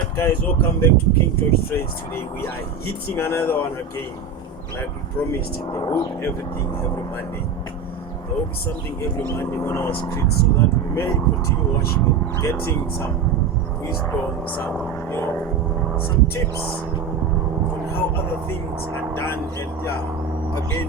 Alright guys, welcome back to King George Trends. Today we are hitting another one again. Like we promised, there will be everything every Monday. There will be something every Monday on our screen so that we may continue watching it, getting some wisdom, some tips on how other things are done. And again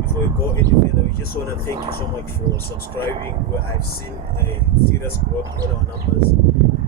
before we go any further, we just want to thank you so much for subscribing. Where I've seen a serious growth on our numbers,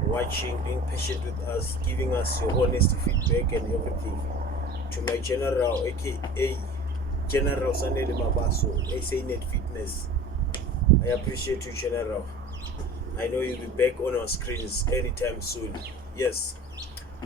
watching, being patient with us, giving us your honest feedback and everything. To my general, aka General Sanele Mabaso, SA Net Fitness, I appreciate you, General. I know you'll be back on our screens anytime soon. Yes,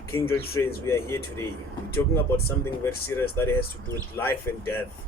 King George Friends, we are here today. We're talking about something very serious that has to do with life and death.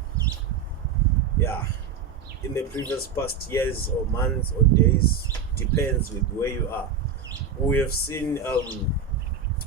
In the previous past years or months or days, depends with where you are, we have seen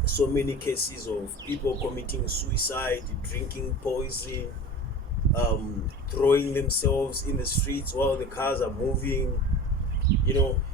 so many cases of people committing suicide, drinking poison, throwing themselves in the streets while the cars are moving,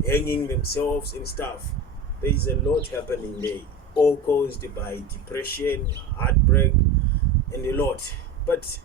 hanging themselves and stuff. There is a lot happening there, all caused by depression, heartbreak, and a lot. But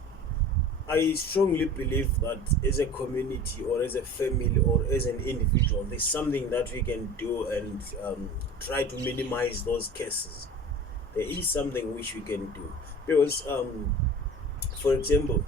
I strongly believe that as a community or as a family or as an individual, there's something that we can do and try to minimize those cases. There is something which we can do. Because, for example,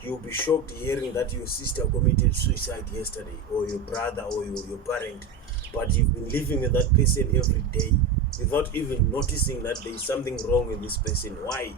you'll be shocked hearing that your sister committed suicide yesterday, or your brother or your parent, but you've been living with that person every day without even noticing that there is something wrong with this person. Why?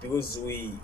Because we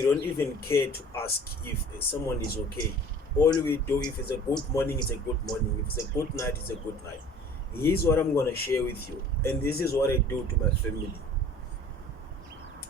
don't even care to ask if someone is okay. All we do, if it's a good morning, it's a good morning. If it's a good night, it's a good night. Here's what I'm going to share with you. And this is what I do to my family.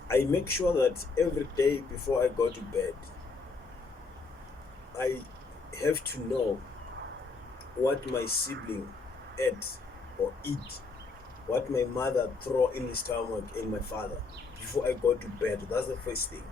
I make sure that every day before I go to bed, I have to know what my sibling ate or eat, what my mother throw in the stomach and my father before I go to bed. That's the first thing.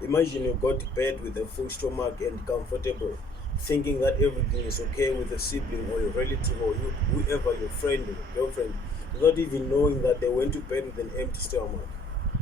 Imagine you go to bed with a full stomach and comfortable, thinking that everything is okay with a sibling or your relative or whoever, your friend or your girlfriend, without even knowing that they went to bed with an empty stomach.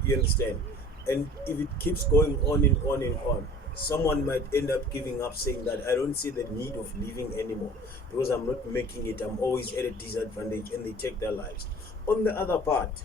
You understand? And if it keeps going on and on and on, someone might end up giving up, saying that I don't see the need of living anymore because I'm not making it, I'm always at a disadvantage, and they take their lives. On the other part,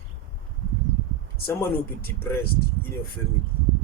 someone will be depressed in your family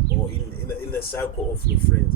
or in the circle of your friends.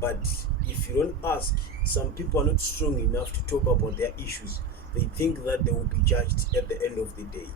But if you don't ask, some people are not strong enough to talk about their issues. They think that they will be judged at the end of the day.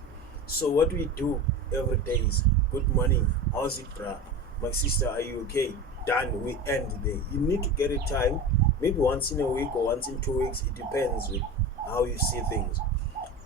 So what we do every day is, good morning, how's it, bruh? My sister, are you okay? Done, we end there. You need to get a time, maybe once in a week or once in 2 weeks. It depends with how you see things.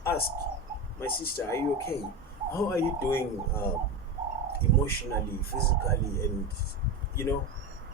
Ask, my sister, are you okay? How are you doing emotionally, physically, and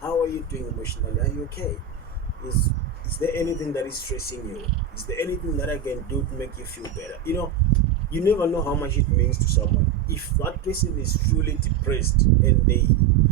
how are you doing emotionally? Are you okay? Is there anything that is stressing you? Is there anything that I can do to make you feel better? You never know how much it means to someone. If that person is truly depressed and they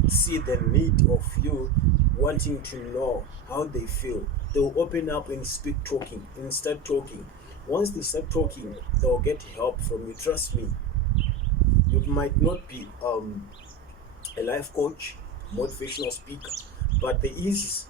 see the need of you wanting to know how they feel, they'll open up and start talking. Once they start talking, they'll get help from you. Trust me. You might not be a life coach, motivational speaker, but there is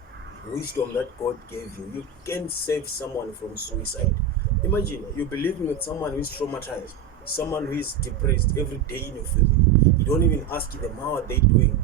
wisdom that God gave you. You can save someone from suicide. Imagine you're living with someone who is traumatized, someone who is depressed every day in your family. You don't even ask them, how are they doing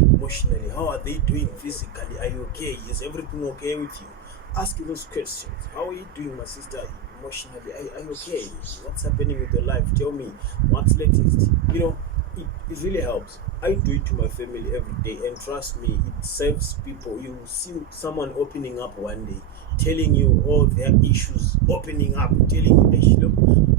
emotionally? How are they doing physically? Are you okay? Is everything okay with you? Ask those questions. How are you doing, my sister? Emotionally, are you okay? What's happening with your life? Tell me what's latest. It really helps. I do it to my family every day, and trust me, it saves people. You see someone opening up one day, telling you all their issues, opening up, telling you, hey, look,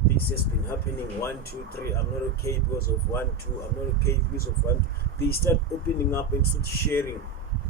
this has been happening 1, 2, 3. I'm not okay because of 1, 2. I'm not okay because of 1, 2. They start opening up and start sharing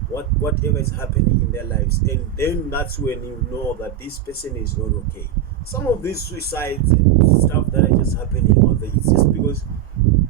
whatever is happening in their lives, and then that's when you know that this person is not okay. Some of these suicides and stuff that are just happening out there, it's just because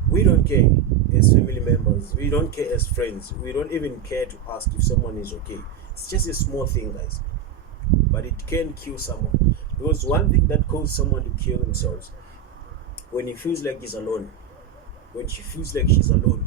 we don't care as family members, we don't care as friends, we don't even care to ask if someone is okay. It's just a small thing, guys, but it can kill someone. Because one thing that causes someone to kill themselves when he feels like he's alone, when she feels like she's alone,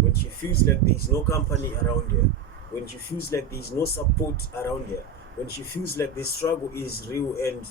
when she feels like there's no company around her, when she feels like there's no support around her, when she feels like the struggle is real and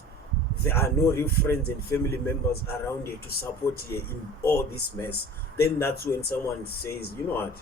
there are no real friends and family members around her to support her in all this mess, then that's when someone says, you know what,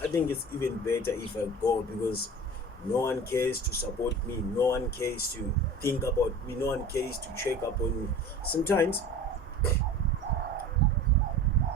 I think it's even better if I go, because no one cares to support me, no one cares to think about me, no one cares to check up on me. Sometimes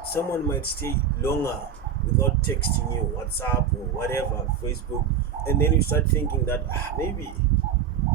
someone might stay longer without texting you, WhatsApp or whatever, Facebook, and then you start thinking that maybe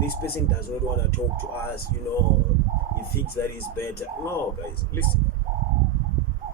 this person does not want to talk to us, he thinks that is better. No, guys, listen,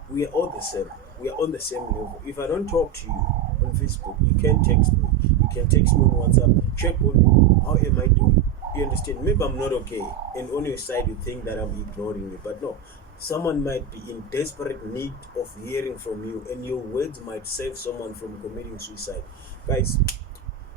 we are all the same. We are on the same level. If I don't talk to you on Facebook, you can text me. You can text me on WhatsApp. Check on me. How am I doing? You understand? Maybe I'm not okay, and on your side you think that I'm ignoring you, but no. Someone might be in desperate need of hearing from you, and your words might save someone from committing suicide. Guys,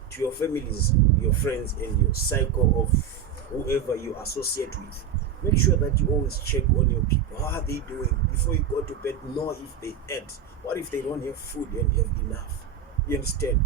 to your families, your friends, and your cycle of whoever you associate with, make sure that you always check on your people. How are they doing? Before you go to bed, know if they ate. What if they don't have food and have enough? You understand?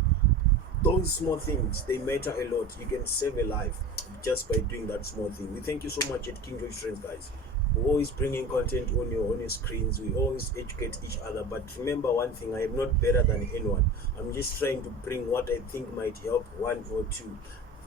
Those small things, they matter a lot. You can save a life just by doing that small thing. We thank you so much at King George Trends, guys. We always bringing content on your screens. We always educate each other. But remember one thing: I am not better than anyone. I'm just trying to bring what I think might help one or two.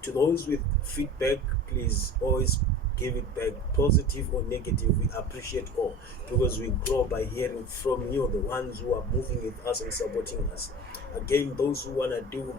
To those with feedback, please always give it back, positive or negative. We appreciate all, because we grow by hearing from you, the ones who are moving with us and supporting us. Again, those who wanna do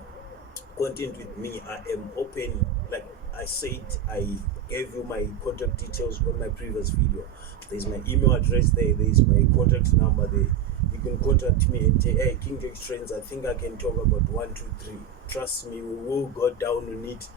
content with me, I am open. Like I said, I gave you my contact details on my previous video. There's my email address there, there's my contact number there. You can contact me and say, hey, King George Trends, I think I can talk about 1, 2, 3. Trust me, we will go down on it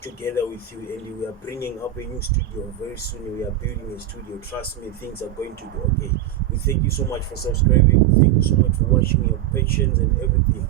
together with you, and we are bringing up a new studio very soon. We are building a studio. Trust me, things are going to be okay. We thank you so much for subscribing. We thank you so much for watching, your patience and everything.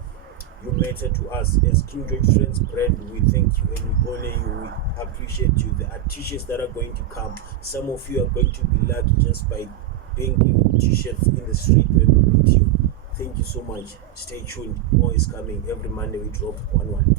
You matter to us as King George Friends brand. We thank you and we honor you. We appreciate you. The t-shirts that are going to come, some of you are going to be lucky just by being given t-shirts in the street when we meet you. Thank you so much. Stay tuned. More is coming. Every Monday we drop one.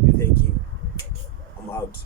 We thank you. I'm out.